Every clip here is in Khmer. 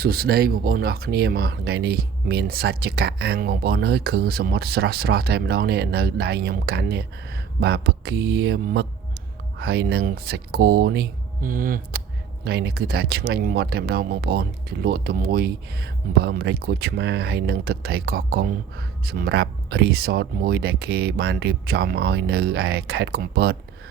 សួស្តីបងប្អូនអរគ្នាមកថ្ងៃនេះមានសាច់ចកាអាំងបងប្អូនអើយគ្រឿងសមុទ្រស្រស់តែម្ដងនេះនៅដៃខ្ញុំកាន់នេះបាទបកាមឹកហើយនឹងសាច់គោនេះថ្ងៃនេះគឺថាឆ្ងាញ់មាត់តែម្ដងបងប្អូនជ្រលក់ជាមួយអំបិលអាមេរិកគូចឆ្មាហើយនឹងទឹកត្រីកោះកុងសម្រាប់រីសតមួយដែលគេបានរៀបចំឲ្យនៅឯខេត្តកំពត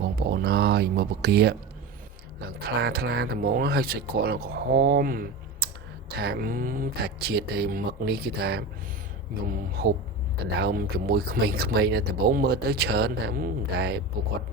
បងប្អូនអើយមើលបកាឡើងថ្លាតែហ្មងហើយសាច់គោឡើងក្រហមថាជាតិឯមឹកនេះគឺថាខ្ញុំហូបដណ្ដើមជាមួយក្មេងៗនៅដំបូងមើលទៅច្រើនថាតែពួកគាត់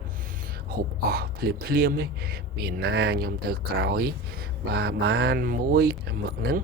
ហូបអស់ភ្លាមឯងមានណាខ្ញុំទៅក្រោយបានមួយមឹកហ្នឹង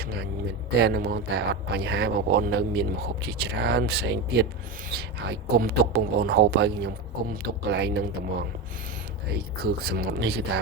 ឆ្ងាញ់មែនតើហ្មងតែអត់បញ្ហាបងប្អូននៅមានម្ហូបជាច្រើនផ្សេងទៀតហើយគុំទុកបងប្អូនហូបហើយខ្ញុំគុំទុកកន្លែងហ្នឹងតែហ្មងហើយគ្រឿងសមុទ្រនេះគឺថា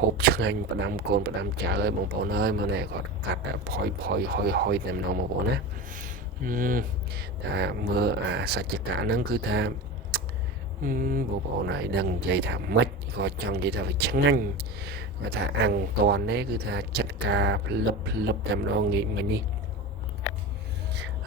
ហូបឆ្ងាញ់ផ្ដាំកូនផ្ដាំចៅហើយបងប្អូនអើយមើលនេះគាត់កាត់ផុយហុយតែម្ដងបងប្អូនណាតែមើលអាសាច់ចកាហ្នឹងគឺថាបងប្អូនហើយដឹងនិយាយថាម៉េចក៏ចង់និយាយថាវាឆ្ងាញ់គាត់ថាអាំងតន់នេះគឺថាចិត្តការផ្លឹបតែម្ដងងាយមិញនេះ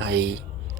ហើយ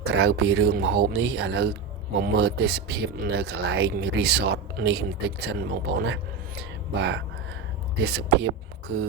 ក្រៅពីរឿងម្ហូបនេះឥឡូវមកមើលទេសភាពនៅកន្លែង resort នេះបន្តិចសិនបងប្អូនណាបាទទេសភាពគឺ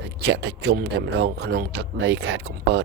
តែចាក់តែជុំតែម្ដងក្នុងទឹកដីខេត្តកំពត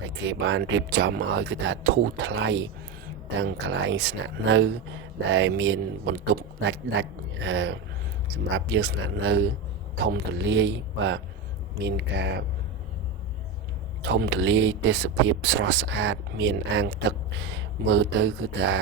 តែគេបានរៀបចំឲ្យគឺថាធូរថ្លៃទាំងកន្លែងស្នាក់នៅដែលមានបន្ទប់ដាច់សម្រាប់យើងស្នាក់នៅធំទូលាយបាទមានការធំទូលាយទេសភាពស្រស់ស្អាតមានអាងទឹកមើលទៅគឺថា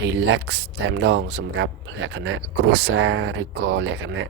relax តែម្ដងសម្រាប់លក្ខណៈគ្រួសារឬក៏លក្ខណៈ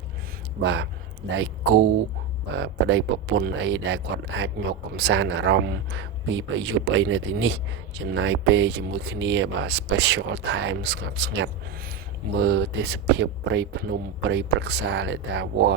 បាទដៃគូប្តីប្រពន្ធអីដែលគាត់អាចមកកំសាន្តអារម្មណ៍ពីប្រយុទ្ធអីនៅទីនេះចំណាយពេលជាមួយគ្នាបាទ special time ស្ងាត់មើលទេសភាពព្រៃភ្នំព្រៃព្រឹក្សាលេតាវ៉ា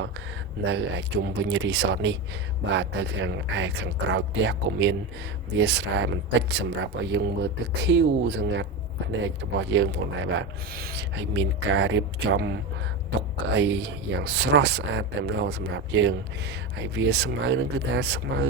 នៅឯជុំវិញរីសតនេះបាទទៅខាងក្រោយផ្ទះក៏មានវាស្រែបន្តិចសម្រាប់ឲ្យយើងមើលទៅខៀវស្ងាត់ភ្នែករបស់យើងផងដែរបាទហើយមានការរៀបចំតុអីយ៉ាងស្រស់ស្អាតតែម្ដងសម្រាប់យើងហើយវាស្មៅនឹងគឺថាស្មៅ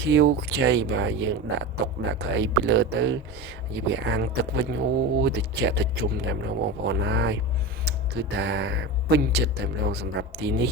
ខៀវខ្ចីបាទយើងដាក់តុដាក់កៅអីពីលើទៅនិយាយវាអាំងទឹកវិញអូយត្រជាក់ត្រជុំតែម្ដងបងប្អូនហើយគឺថាពេញចិត្តតែម្ដងសម្រាប់ទីនេះ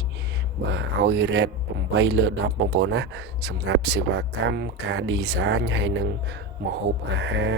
បាទឲ្យ rate 8 លើ 10 បងប្អូនណាសម្រាប់សេវាកម្មការ design ហើយនឹងម្ហូបអាហារ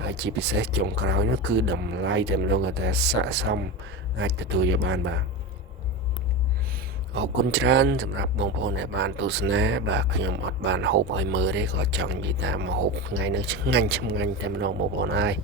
ហើយជាពិសេសចុងក្រោយនោះគឺតម្លៃតែម្ដងថាស័ក្តិសមអាចទទួលយកបានបាទអរគុណច្រើនសម្រាប់បងប្អូនដែលបានទស្សនាបាទខ្ញុំអត់បានហូបឲ្យមើលទេក៏ចង់និយាយថាមកហូបថ្ងៃនេះឆ្ងាញ់តែម្ដងបងប្អូនហើយ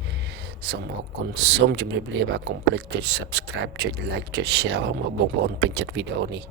សូមអរគុណសូមជម្រាបលាបាទកុំភ្លេចចុច Subscribe ចុច Like ចុច Share មកបងប្អូនពេញចិត្តវីដេអូនេះ